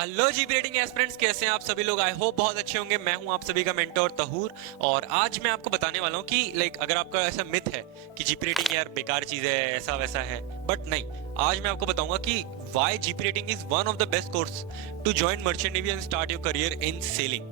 Hello जी rating aspirants, कैसे हैं आप सभी लोग। आई होप बहुत अच्छे होंगे। मैं हूं आप सभी का मेंटोर तहूर और आज मैं आपको बताने वाला हूं कि अगर आपका ऐसा मिथ है कि जीपी रेटिंग यार बेकार चीज है, ऐसा वैसा है, बट नहीं। आज मैं आपको बताऊंगा कि why GP rating is one of the best course to join merchant navy and start your career in sailing.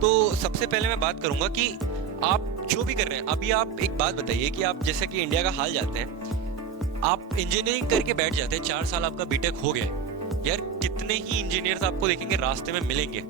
तो सबसे पहले मैं बात करूंगा कि आप जो भी कर रहे हैं, अभी आप एक बात बताइए कि आप जैसे कि इंडिया का हाल जाते हैं, आप इंजीनियरिंग करके बैठ जाते हैं, 4 साल आपका बीटेक हो गया यार, कितने ही इंजीनियर्स आपको देखेंगे रास्ते में मिलेंगे।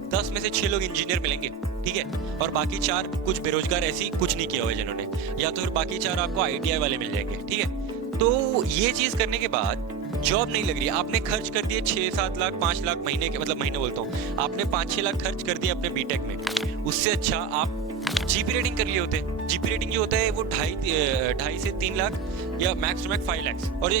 10 में से 6 लोग इंजीनियर मिलेंगे, ठीक है, और बाकी 4 कुछ बेरोजगार ऐसी कुछ नहीं किया हुआ है जिन्होंने, या तो फिर बाकी 4 आपको आईटीआई वाले मिल जाएंगे, ठीक है। तो ये चीज करने के बाद जॉब नहीं लग रही, आपने खर्च कर दिए 6-7 लाख 5 लाख महीने के, मतलब महीने बोलता हूँ, आपने 5-6 लाख खर्च कर दिए अपने बीटेक में। उससे अच्छा आप जीपी रेटिंग कर लिए होते। जीपी रेटिंग जो होता है वो 2.5 से 3 लाख या मैक्स टू मैक्स 5 लाख, और ये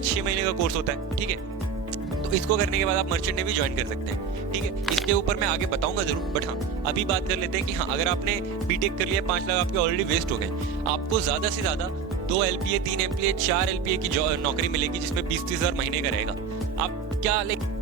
6 महीने का कोर्स होता है, ठीक है। तो इसको करने के बाद आप मर्चेंट नेवी ज्वाइन कर सकते हैं, ठीक है। इसके ऊपर मैं आगे बताऊंगा जरूर, बट हाँ अभी बात कर लेते हैं कि हाँ, अगर आपने बीटेक कर लिया, 5 लाख आपके ऑलरेडी वेस्ट हो गए, आपको ज्यादा से ज्यादा 2 एलपीए 3 एलपीए 4 एलपीए की नौकरी मिलेगी जिसमें 20-30 हजार महीने का रहेगा। आप क्या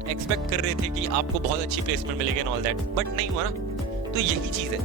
एक्सपेक्ट कर रहे थे कि आपको बहुत अच्छी प्लेसमेंट मिलेगी एंड ऑल दैट, बट नहीं हुआ ना। तो यही चीज है।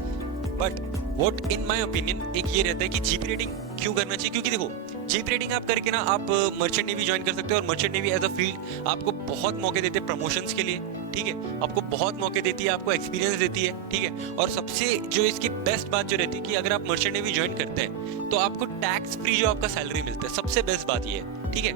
But what in my opinion एक ये रहता है कि जीपी रेटिंग क्यों करना चाहिए, क्योंकि देखो जीपी रेटिंग आप करके ना आप मर्चेंट नेवी ज्वाइन कर सकते हो, और merchant navy as a field आपको बहुत मौके देते हैं प्रमोशंस के लिए, ठीक है। आपको बहुत मौके देती है, आपको एक्सपीरियंस देती है, ठीक है। और सबसे जो इसकी बेस्ट बात जो रहती है कि अगर आप मर्चेंट नेवी ज्वाइन करते हैं तो आपको टैक्स फ्री जो आपका सैलरी मिलता है, सबसे बेस्ट बात ये है, ठीक है।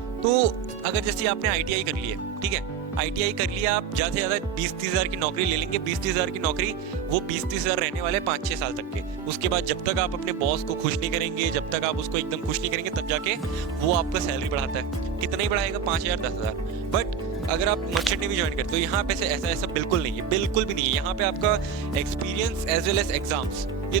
तो अगर जैसे आपने आईटीआई कर ली है, ठीक है, आईटीआई कर लिया, आप ज्यादा से ज्यादा 20-30 हजार की नौकरी ले लेंगे। 20-30 हजार की नौकरी, वो 20-30 हजार रहने वाले 5-6 साल तक के। उसके बाद जब तक आप अपने बॉस को खुश नहीं करेंगे, जब तक आप उसको एकदम खुश नहीं करेंगे, तब जाके वो आपका सैलरी बढ़ाता है। कितना ही बढ़ाएगा, 5,000 10,000। बट अगर आप मर्चेंट नेवी ज्वाइन करते हो, यहाँ पे से ऐसा बिल्कुल नहीं है, बिल्कुल भी नहीं है। यहाँ पे आपका experience as well as exams, ये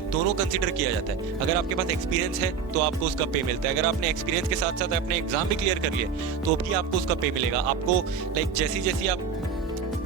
दोनों कंसीडर किया जाता है। अगर आपके पास एक्सपीरियंस है तो आपको उसका पे मिलता है। अगर आपने एक्सपीरियंस के साथ साथ अपने एग्जाम भी क्लियर कर लिए तो भी आपको उसका पे मिलेगा। आपको जैसी आप,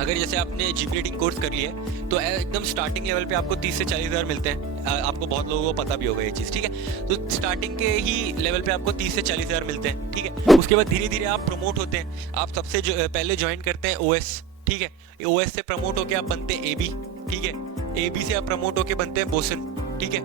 अगर जैसे आपने जीपी रेटिंग कोर्स कर लिया है तो एकदम स्टार्टिंग लेवल पे आपको 30 से 40 हजार मिलते हैं। आपको बहुत लोगों को पता भी होगा ये चीज, ठीक है। तो स्टार्टिंग के ही लेवल पे आपको 30 से 40 हजार मिलते हैं, ठीक है। उसके बाद धीरे धीरे आप प्रमोट होते हैं। आप सबसे पहले ज्वाइन करते हैं ओएस, ठीक है। ओएस से प्रमोट होके आप बनते हैं एबी, ठीक है। एबी से आप प्रमोट होके बनते हैं बोसन, ठीक है।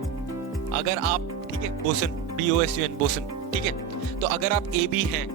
अगर आप, ठीक है, बोसन, BOSUN, बोसन, ठीक है। तो अगर आप एबी हैं,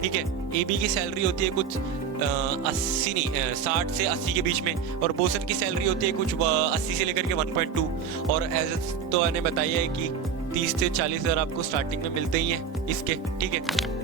ठीक है, एबी की सैलरी होती है कुछ 80 नहीं 60 से 80 के बीच में, और बोसन की सैलरी होती है कुछ 80 से लेकर के 1.2, और एज तो मैंने बताया है कि 30 से 40 हजार आपको स्टार्टिंग में मिलते ही हैं इसके, ठीक है।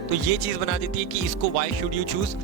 तो ये चीज बना देती है कि इसको why should you choose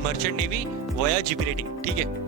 merchant navy via GP rating, ठीक है।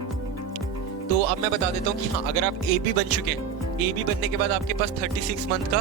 तो अब मैं बता देता हूँ कि हाँ, अगर आप एबी बन चुके हैं, एबी बनने के बाद आपके पास 36 मंथ का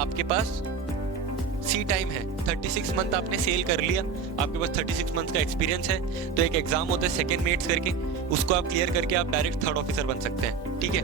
आपके पास सी टाइम है। 36 मंथ आपने सेल कर लिया, आपके पास 36 मंथ का एक्सपीरियंस है, तो एक एग्जाम होता है सेकंड मेट्स करके, उसको आप क्लियर करके आप डायरेक्ट थर्ड ऑफिसर बन सकते हैं, ठीक है।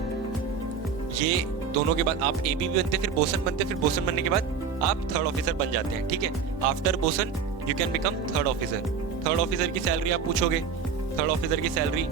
ये दोनों के बाद आप एबी भी बनते, फिर बोसन बनते, फिर बोसन बनने के बाद आप थर्ड ऑफिसर बन जाते हैं, ठीक है। After boson you can become third officer. Third officer की सैलरी आप पूछोगे, थर्ड ऑफिसर की सैलरी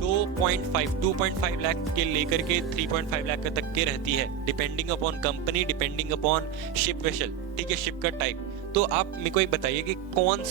2.5 लाख के लेकर के 3.5 लाख तक के रहती है, depending upon company, depending upon ship vessel, ठीक है, शिप का टाइप। तो आप मेरे को एक बताइए कि कौन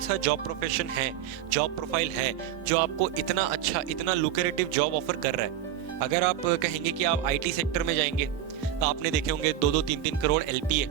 सा जॉब प्रोफेशन है, जॉब प्रोफाइल है जो आपको इतना अच्छा, इतना लुक्रेटिव जॉब ऑफर कर रहा है। अगर आप कहेंगे कि आप आईटी सेक्टर में जाएंगे तो आपने देखे होंगे 2-2 3-3 करोड़ एलपीए,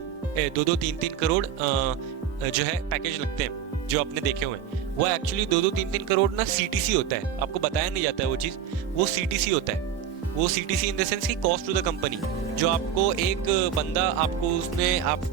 2-2 3-3 करोड़ जो है पैकेज लगते हैं, जो आपने देखे हुए हैं। वो एक्चुअली 2-2 3-3 करोड़ ना सीटीसी होता है, आपको बताया नहीं जाता है वो चीज, वो सीटीसी होता है। वो सीटीसी इन द सेंस की कॉस्ट टू द कंपनी, जो आपको एक बंदा आपको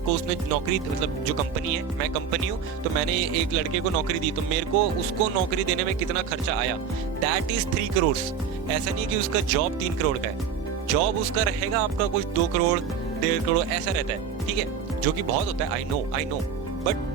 उसने नौकरी, मतलब जो कंपनी है, मैं कंपनी हूँ तो मैंने एक लड़के को नौकरी दी, तो मेरे को उसको नौकरी देने में कितना खर्चा आया, दैट इज 3 करोड़। ऐसा नहीं कि उसका जॉब 3 करोड़ का है, जॉब उसका रहेगा आपका कुछ 2 करोड़ 1.5 करोड़ ऐसा रहता है, ठीक है, जो कि बहुत होता है, आई नो, बट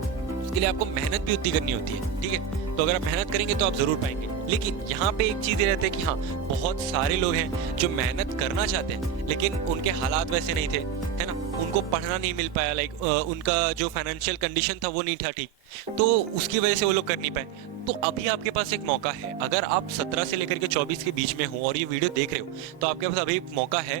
उसके लिए आपको मेहनत भी उतनी करनी होती है, ठीक है। तो अगर आप मेहनत करेंगे तो आप जरूर पाएंगे। लेकिन यहाँ पे एक चीज ये रहती है कि हाँ, बहुत सारे लोग हैं जो मेहनत करना चाहते हैं लेकिन उनके हालात वैसे नहीं थे, है ना, उनको पढ़ना नहीं मिल पाया, लाइक उनका जो फाइनेंशियल कंडीशन था वो नहीं था ठीक, तो उसकी वजह से वो लोग कर नहीं पाए। तो अभी आपके पास एक मौका है, अगर आप 17 से लेकर के 24 के बीच में हो और ये वीडियो देख रहे हो तो आपके पास अभी मौका है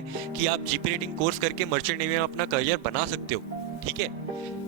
कि आप जीपी रेटिंग कोर्स करके मर्चेंट नेवी में अपना करियर बना सकते हो। ठीक है,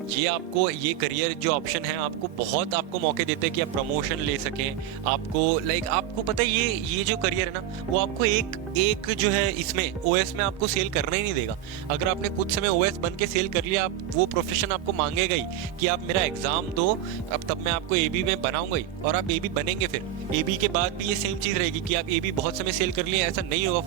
ये आपको ये करियर जो ऑप्शन है आपको बहुत आपको मौके देते हैं कि आप प्रमोशन ले सकें, आपको लाइक आपको पता है ये जो करियर है ना वो आपको एक जो है इसमें ओएस में आपको सेल करना ही नहीं देगा। अगर आपने कुछ समय ओएस बन के सेल कर लिया, आप वो प्रोफेशन आपको मांगेगा ही कि आप मेरा एग्जाम दो, अब तब मैं आपको एबी में बनाऊंगा ही, और आप एबी बनेंगे। फिर एबी के बाद भी ये सेम चीज रहेगी कि आप एबी बहुत समय सेल कर लिए, ऐसा नहीं होगा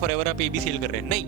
फॉरएवर आप एबी सेल कर रहे हैं, नहीं,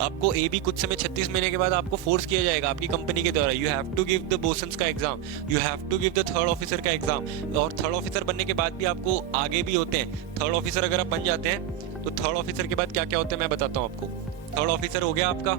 आपको एबी कुछ समय 36 महीने के बाद आपको फोर्स किया जाएगा आपकी कंपनी के द्वारा, you have to give the bosun's का exam, you have to give the third officer का एग्जाम। और थर्ड ऑफिसर बनने के बाद भी आपको आगे भी होते हैं। थर्ड ऑफिसर अगर आप बन जाते हैं तो थर्ड ऑफिसर के बाद क्या क्या होता है मैं बताता हूँ आपको। थर्ड ऑफिसर हो गया आपका,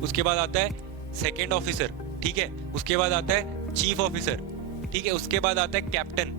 उसके बाद आता है सेकेंड ऑफिसर, ठीक है, उसके बाद आता है चीफ ऑफिसर, ठीक है, उसके बाद आता है कैप्टन।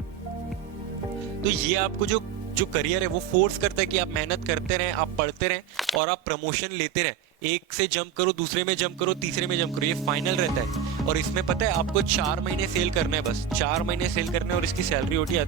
तो ये आपको जो करियर है वो फोर्स करता है कि आप मेहनत करते रहें, आप पढ़ते रहें और आप प्रमोशन लेते रहें। एक से जंप करो, दूसरे में जंप करो, तीसरे में जंप करो, ये फाइनल रहता है। और इसमें पता है आपको 4 महीने सेल करना है, बस 4 महीने सेल करना है, और इसकी सैलरी होती है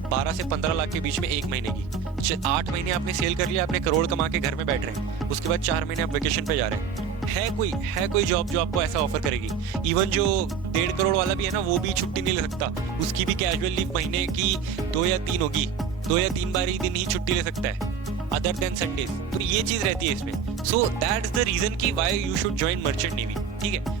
12 से 15 लाख के बीच में एक महीने की। 8 महीने आपने सेल कर लिया, आपने करोड़ कमा के घर में बैठ रहे हैं, उसके बाद 4 महीने आप वेकेशन पे जा रहे हैं। है कोई जॉब जो आपको ऐसा ऑफर करेगी? इवन जो 1.5 करोड़ वाला भी है ना, वो भी छुट्टी नहीं ले सकता, उसकी भी कैजुअल लीव महीने की 2 या 3 होगी, 2 या 3 बार ही दिन ही छुट्टी ले सकता है अदर देन संडेज। तो ये चीज रहती है इसमें। So that is the reason कि why you should join merchant navy, ठीक है,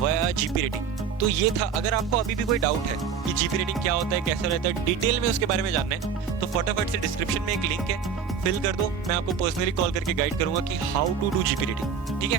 वाया जीपी रेटिंग। तो ये था। अगर आपको अभी भी कोई डाउट है कि जीपी रेटिंग क्या होता है, कैसा रहता है, डिटेल में उसके बारे में जानना है, तो फटाफट से डिस्क्रिप्शन में एक लिंक है, फिल कर दो, मैं आपको पर्सनली कॉल करके गाइड करूंगा कि how to do GP rating, ठीक है।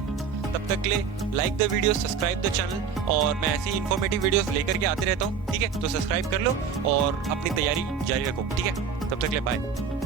तब तक के लिए like the video, subscribe the channel, और मैं ऐसी इन्फॉर्मेटिव वीडियोस लेकर के आते रहता हूँ, ठीक है। तो सब्सक्राइब कर लो और अपनी तैयारी जारी रखो, ठीक है। तब तक के लिए बाय।